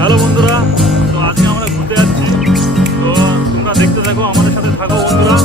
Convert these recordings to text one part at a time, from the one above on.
Hello বন্ধুরা, তো আজকে আমরা ঘুরতে যাচ্ছি। তো তোমরা দেখতে থাকো, আমাদের সাথে থাকো বন্ধুরা।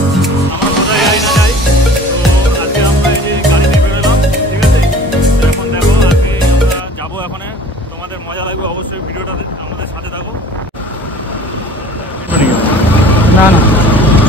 আমরা কোথায় যাই না যাই, তো আজকে আমরা এই যে গাড়ি নিয়ে বেরোলাম, ঠিক আছে। তো এখন দেখো আজকে আমরা যাবো, এখানে তোমাদের মজা লাগবে অবশ্যই, ভিডিওটাতে আমাদের সাথে থাকো। না না,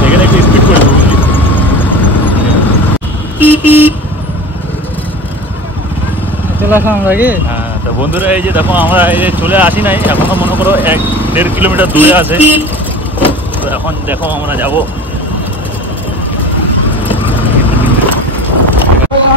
এখানে একটু স্পিড করে দেবো, বুঝলি? চলে আসলাম আমরা কি? হ্যাঁ, তো বন্ধুরা এই যে দেখো আমরা এই যে চলে আসি নাই, এখনো মনে করো 1-1.5 কিলোমিটার দূরে আছে। তো এখন দেখো আমরা যাব।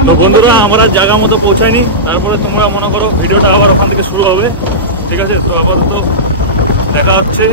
তো বন্ধুরা আমরা জায়গা মতো পৌঁছাইনি, তারপরে তোমরা মনে করো ভিডিওটা আবার ওখান থেকে শুরু হবে, ঠিক আছে। তো আপাতত দেখা হচ্ছে।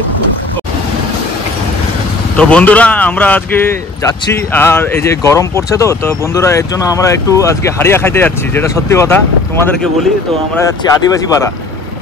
তো বন্ধুরা আমরা আজকে যাচ্ছি, আর এই যে গরম পড়ছে, তো বন্ধুরা এর জন্য আমরা একটু আজকে হারিয়া খাইতে যাচ্ছি, যেটা সত্যি কথা তোমাদেরকে বলি। তো আমরা যাচ্ছি আদিবাসী পাড়া,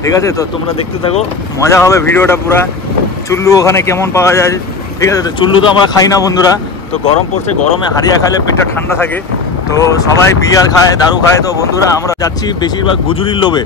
ঠিক আছে। তো তোমরা দেখতে থাকো, মজা হবে ভিডিওটা পুরা। চুল্লু ওখানে কেমন পাওয়া যায়, ঠিক আছে। তো চুল্লু তো আমরা খাই না বন্ধুরা, তো গরম পড়ছে, গরমে হারিয়া খাইলে পেটটা ঠান্ডা থাকে। তো সবাই বিয়ার খায়, দারু খায়। তো বন্ধুরা আমরা যাচ্ছি বেশিরভাগ গুজুরির লোভে,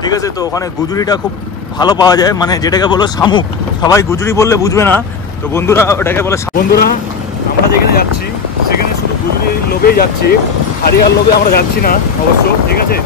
ঠিক আছে। তো ওখানে গুজুরিটা খুব ভালো পাওয়া যায়, মানে যেটাকে বলো শামুক। সবাই গুজুরি বললে বুঝবে না, তো বন্ধুরা ওটাকে বলে। বন্ধুরা আমরা যেখানে যাচ্ছি সেখানে শুধু গুজুরির লোভেই যাচ্ছি, হারিয়ার লোভে আমরা যাচ্ছি না অবশ্য, ঠিক আছে।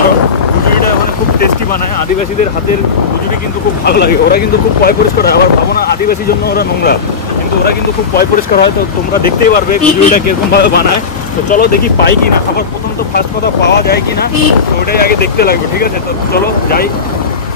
কারণ গুজুরিটা ওখানে খুব টেস্টি বানায়, আদিবাসীদের হাতের গুজুরি কিন্তু খুব ভালো লাগে। ওরা কিন্তু খুব পয় পরিষ্কার হয়, আবার ভাবো না আদিবাসীর জন্য ওরা নোংরা, কিন্তু ওরা কিন্তু খুব পয় পরিষ্কার হয়। তো তোমরা দেখতেই পারবে গুজুরিটা কীরকমভাবে বানায়। তো চলো দেখি পাই কি না, খাবার প্রথম তো ফার্স্ট কথা পাওয়া যায় কি না, তো ওটাই আগে দেখতে লাগবে, ঠিক আছে। তো চলো যাই,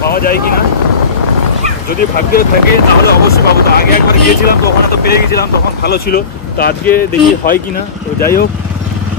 পাওয়া যায় কি না। যদি ভাগ্যে থাকে তাহলে অবশ্যই পাবো। তো আগে একবার গিয়েছিলাম, তো ওখানে তো পেয়ে গেছিলাম, তখন ভালো ছিল। তো আজকে দেখি হয় কি না। তো যাই হোক,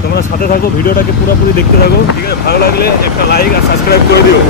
তোমরা সাথে থাকো, ভিডিওটাকে পুরোপুরি দেখতে থাকো, ঠিক আছে। ভালো লাগলে একটা লাইক আর সাবস্ক্রাইব করে দিও।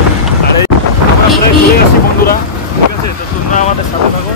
আর এই আমরা প্রায় চলে আসছি বন্ধুরা, ঠিক আছে। তো তোমরা আমাদের সাথে থাকো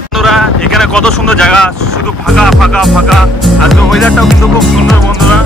বন্ধুরা। এখানে কত সুন্দর জায়গা, শুধু ফাঁকা ফাঁকা ফাঁকা। আজকে ওয়েদারটাও কিন্তু খুব সুন্দর বন্ধুরা।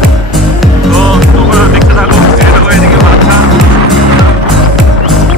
তো তোমরা দেখতে থাকো, এদিকে বাচ্চা,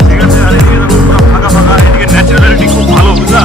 ঠিক আছে। আর এদিকে দেখো পুরো ফাঁকা ফাঁকা, এদিকে ন্যাচারালিটি খুব ভালো, বুঝলা।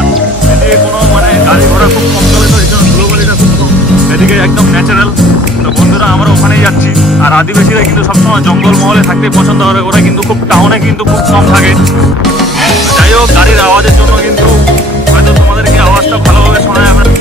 এদিকে কোনো মানে গাড়ি ঘোড়া খুব কম চলে, তো এই জন্য ধুলোবালিটা খুব কম। এদিকে একদম ন্যাচারাল। তো বন্ধুরা আমরা ওখানেই যাচ্ছি। আর আদিবাসীরা কিন্তু সবসময় জঙ্গল মহলে থাকতে পছন্দ করে, ওরা কিন্তু খুব টাউনে কিন্তু খুব কম থাকে। যাই হোক, গাড়ির আওয়াজের জন্য কিন্তু হয়তো তোমাদেরকে আওয়াজটা ভালোভাবে শোনা যাবে না।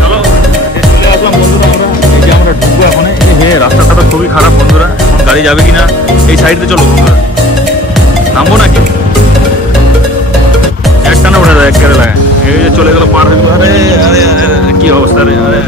চলো চলে আসলাম বন্ধুরা, আমরা এই যে আমরা ঢুকবো এখন। রাস্তাটা তো খুবই খারাপ বন্ধুরা, এখন গাড়ি যাবে কিনা। এই সাইডে চলো বন্ধুরা, নামবো নাকি? একটানা উঠে যায়, এক গাড়ি লাগে। এই যে চলে গেল পার হয়ে। আরে আরে আরে কি অবস্থা রে! আরে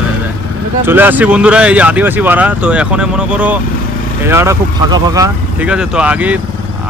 চলে আসছি বন্ধুরা এই যে আদিবাসী পাড়া। তো এখন মনে করো এই জায়গাটা খুব ফাঁকা ফাঁকা, ঠিক আছে। তো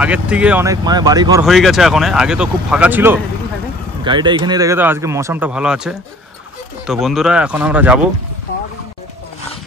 আগের থেকে অনেক মানে বাড়িঘর হয়ে গেছে এখন, আগে তো খুব ফাঁকা ছিল। গাড়িটা এখানে রেখে দাও, আজকে মৌসমটা ভালো আছে। তো বন্ধুরা এখন আমরা যাব।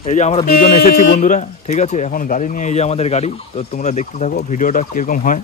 এই যে আমরা দুজন এসেছি বন্ধুরা, ঠিক আছে। এখন গাড়ি নিয়ে, এই যে আমাদের গাড়ি। তো তোমরা দেখতে থাকো ভিডিওটা কীরকম হয়,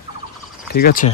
ঠিক আছে।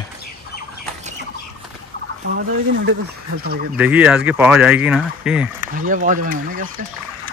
দেখি আজকে পাওয়া যায় কি না। কি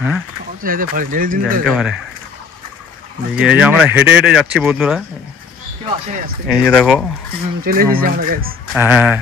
হ্যাঁ, যেতে পারে। দেখি এই যে আমরা হেঁটে হেঁটে যাচ্ছি বন্ধুরা, এই যে দেখো। হ্যাঁ,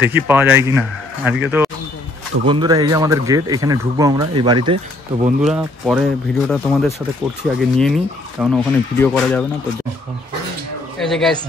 দেখি পাওয়া যায় কি না আজকে। তো বন্ধুরা এই যে আমাদের গেট, এখানে ঢুকবো আমরা এই বাড়িতে। তো বন্ধুরা পরে ভিডিওটা তোমাদের সাথে করছি, আগে নিয়ে নিই, কারণ ওখানে ভিডিও করা যাবে না। তো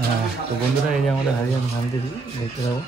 হ্যাঁ, তো বন্ধুরা এই যে আমাদের হারিয়ান ভাঙতে দেখতে যাবো।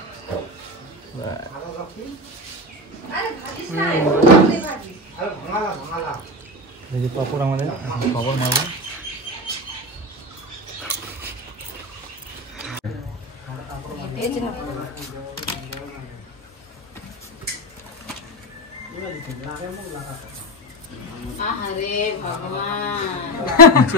এই যে পাপড়, আমাদের পাপড় মারবো।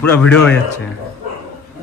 পুরা ভিডিও হয়ে যাচ্ছে।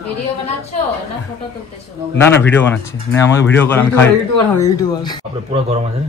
ভিডিও বানাচ্ছো না ফটো তুলতেছো? না না, ভিডিও বানাচ্ছি। না আমাকে ভিডিও কর, আমি খাই। ইউটিউবার হবে, ইউটিউবার। আপনার পুরো গরম আছে,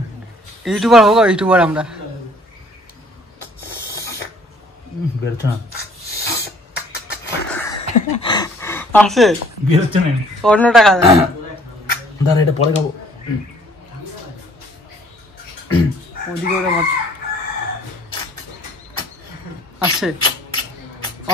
ইউটিউবার হোক, ইউটিউবার আমরা। বেরোচ্ছে না, আছে বেরোচ্ছে না। অন্য টাকা দাঁড়া, এটা পরে খাবো। ওদিকে ওটা মাছ আছে,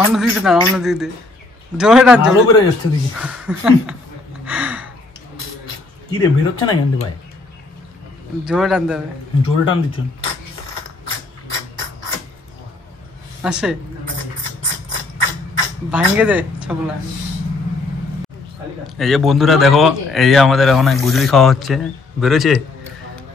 অন্য দিতে না, অন্য দিতে জোরে না, জোরে বেরো যাচ্ছে দেখি। কি রে, বেরোচ্ছে না কেন ভাই? জোরে টানতে হবে। জোরে টান দিচ্ছ। আসে ভাঙে দে ছবলা। এই যে বন্ধুরা দেখো, এই যে আমাদের এখন গুজরি খাওয়া হচ্ছে, বেরোছে।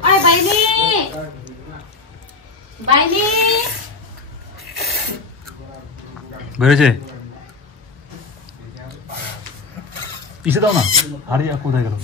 আয় বাইনি বাইনি বেরোছে, ইসে দাও না। হারিয়া কোথায় গেল?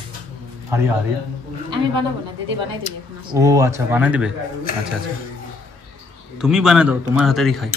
হারিয়া হারিয়া আমি বানাবো না, দিদি বানাই দিবি এখন আসো। ও আচ্ছা, বানাই দিবে। আচ্ছা আচ্ছা, তুমি বানাই দাও, তোমার হাতেরই খাই।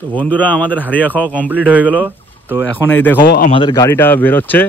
তো বন্ধুরা আমাদের হারিয়া খাওয়া কমপ্লিট হয়ে গেল। তো এখন এই দেখো আমাদের গাড়িটা বেরোচ্ছে,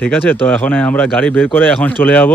ঠিক আছে। তো এখন আমরা গাড়ি বের করে এখন চলে যাব।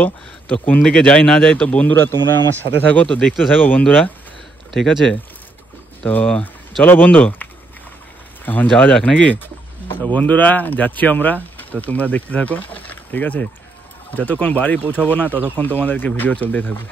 তো কোন দিকে যাই না যাই, তো বন্ধুরা তোমরা আমার সাথে থাকো, তো দেখতে থাকো বন্ধুরা, ঠিক আছে। তো চলো বন্ধু, এখন যাওয়া যাক নাকি। তো বন্ধুরা যাচ্ছি আমরা, তো তোমরা দেখতে থাকো, ঠিক আছে। যতক্ষণ বাড়ি পৌঁছাবো না ততক্ষণ তোমাদেরকে ভিডিও চলতেই থাকবে।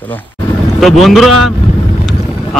চলো। তো বন্ধুরা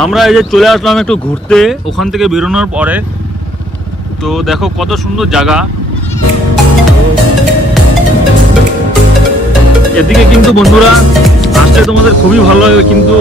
আমরা এই যে চলে আসলাম একটু ঘুরতে ওখান থেকে বেরোনোর পরে। তো দেখো কত সুন্দর জায়গা। এদিকে কিন্তু বন্ধুরা আসলে তোমাদের খুবই ভালো লাগবে, কিন্তু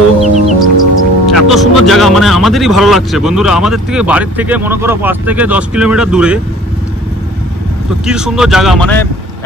এত সুন্দর জায়গা, মানে আমাদেরই ভালো লাগছে বন্ধুরা। আমাদের থেকে বাড়ির থেকে মনে করো 5 থেকে 10 কিলোমিটার দূরে। তো কি সুন্দর জায়গা, মানে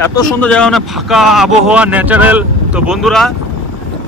এত সুন্দর জায়গা, মানে ফাঁকা আবহাওয়া, ন্যাচারাল। তো বন্ধুরা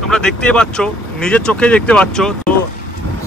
তোমরা দেখতেই পাচ্ছ, নিজের চোখে দেখতে পাচ্ছ। তো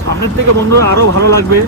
সামনের থেকে বন্ধুরা আরো ভালো লাগবে,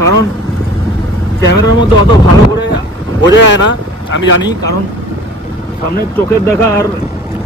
কারণ ক্যামেরার মধ্যে অত ভালো করে বোঝা যায় না, আমি জানি। কারণ সামনের চোখের দেখা আর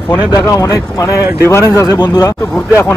ফোনের দেখা অনেক মানে ডিফারেন্স আছে বন্ধুরা। তো ঘুরতে এখন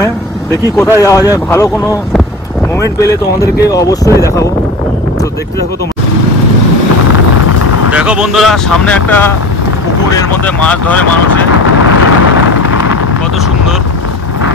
দেখি কোথায় যাওয়া যায়, ভালো কোনো মোমেন্ট পেলে তোমাদেরকে অবশ্যই দেখাবো। তো দেখতে থাকো তোমরা। দেখো বন্ধুরা সামনে একটা পুকুর, এর মধ্যে মাছ ধরে মানুষে, কত সুন্দর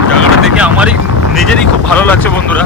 জায়গাটা দেখে আমারই নিজেরই খুব ভালো লাগছে বন্ধুরা।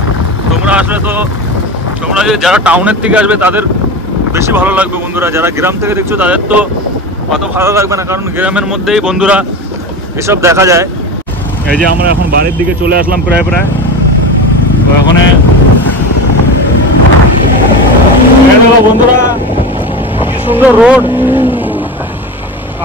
তোমরা আসলে তো তোমরা যারা টাউনের থেকে আসবে তাদের বেশি ভালো লাগবে বন্ধুরা, যারা গ্রাম থেকে দেখছো তাদের তো অত ভালো লাগবে না, কারণ গ্রামের মধ্যেই বন্ধুরা এসব দেখা যায়। এই যে আমরা এখন বাড়ির দিকে চলে আসলাম প্রায় প্রায়। তো এখন বন্ধুরা কি সুন্দর রোড,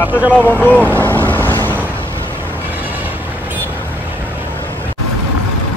আসতে চালাও বন্ধু।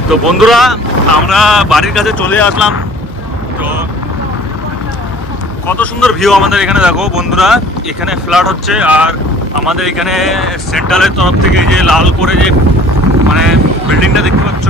তো বন্ধুরা আমরা বাড়ির কাছে চলে আসলাম। তো কত সুন্দর ভিউ আমাদের এখানে দেখো বন্ধুরা, এখানে ফ্ল্যাট হচ্ছে। আর আমাদের এখানে সেন্ট্রালের তরফ থেকে যে লাল করে যে মানে বিল্ডিংটা দেখতে পাচ্ছ,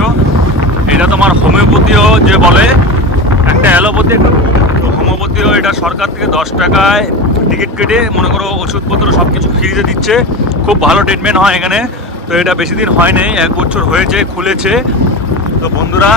এটা তোমার হোমিওপ্যাথিও যে বলে, একটা অ্যালোপ্যাথি একটা হোমিওপ্যাথিও। এটা সরকার থেকে 10 টাকায় টিকিট কেটে মনে করো ওষুধপত্র সব কিছু ফ্রিতে দিচ্ছে, খুব ভালো ট্রিটমেন্ট হয় এখানে। তো এটা বেশি দিন হয় নাই, 1 বছর হয়েছে খুলেছে। তো বন্ধুরা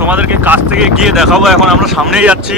তোমাদেরকে কাছ থেকে গিয়ে দেখাবো, এখন আমরা সামনেই যাচ্ছি।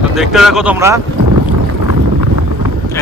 তো দেখতে দেখো তোমরা,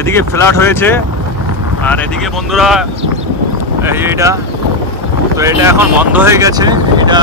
এদিকে ফ্ল্যাট হয়েছে আর এদিকে বন্ধুরা এই এটা। তো এটা এখন বন্ধ হয়ে গেছে, এটা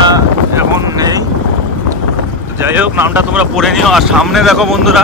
এখন নেই। তো যাই হোক, নামটা তোমরা পড়ে নিও। আর সামনে দেখো বন্ধুরা,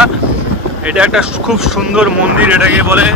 এটা একটা খুব সুন্দর মন্দির, এটাকে বলে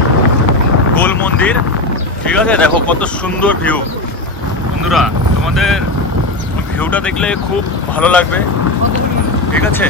গোল মন্দির, ঠিক আছে। দেখো কত সুন্দর ভিউ বন্ধুরা, তোমাদের ভিউটা দেখলে খুব ভালো লাগবে, ঠিক আছে।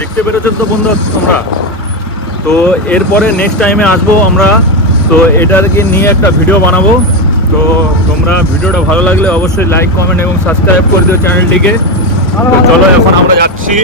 দেখতে পেরেছেন তো বন্ধু তোমরা। তো এরপরে নেক্সট টাইমে আসবো আমরা, তো এটাকে নিয়ে একটা ভিডিও বানাবো। তো তোমরা ভিডিওটা ভালো লাগলে অবশ্যই লাইক, কমেন্ট এবং সাবস্ক্রাইব করে দিও চ্যানেলটিকে। তো চলো এখন আমরা যাচ্ছি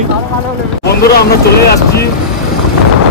বন্ধুরা, আমরা চলে আসছি।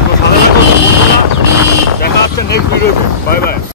তো ভালো লাগবে বন্ধুরা, দেখা হচ্ছে নেক্সট ভিডিওতে। Bye bye.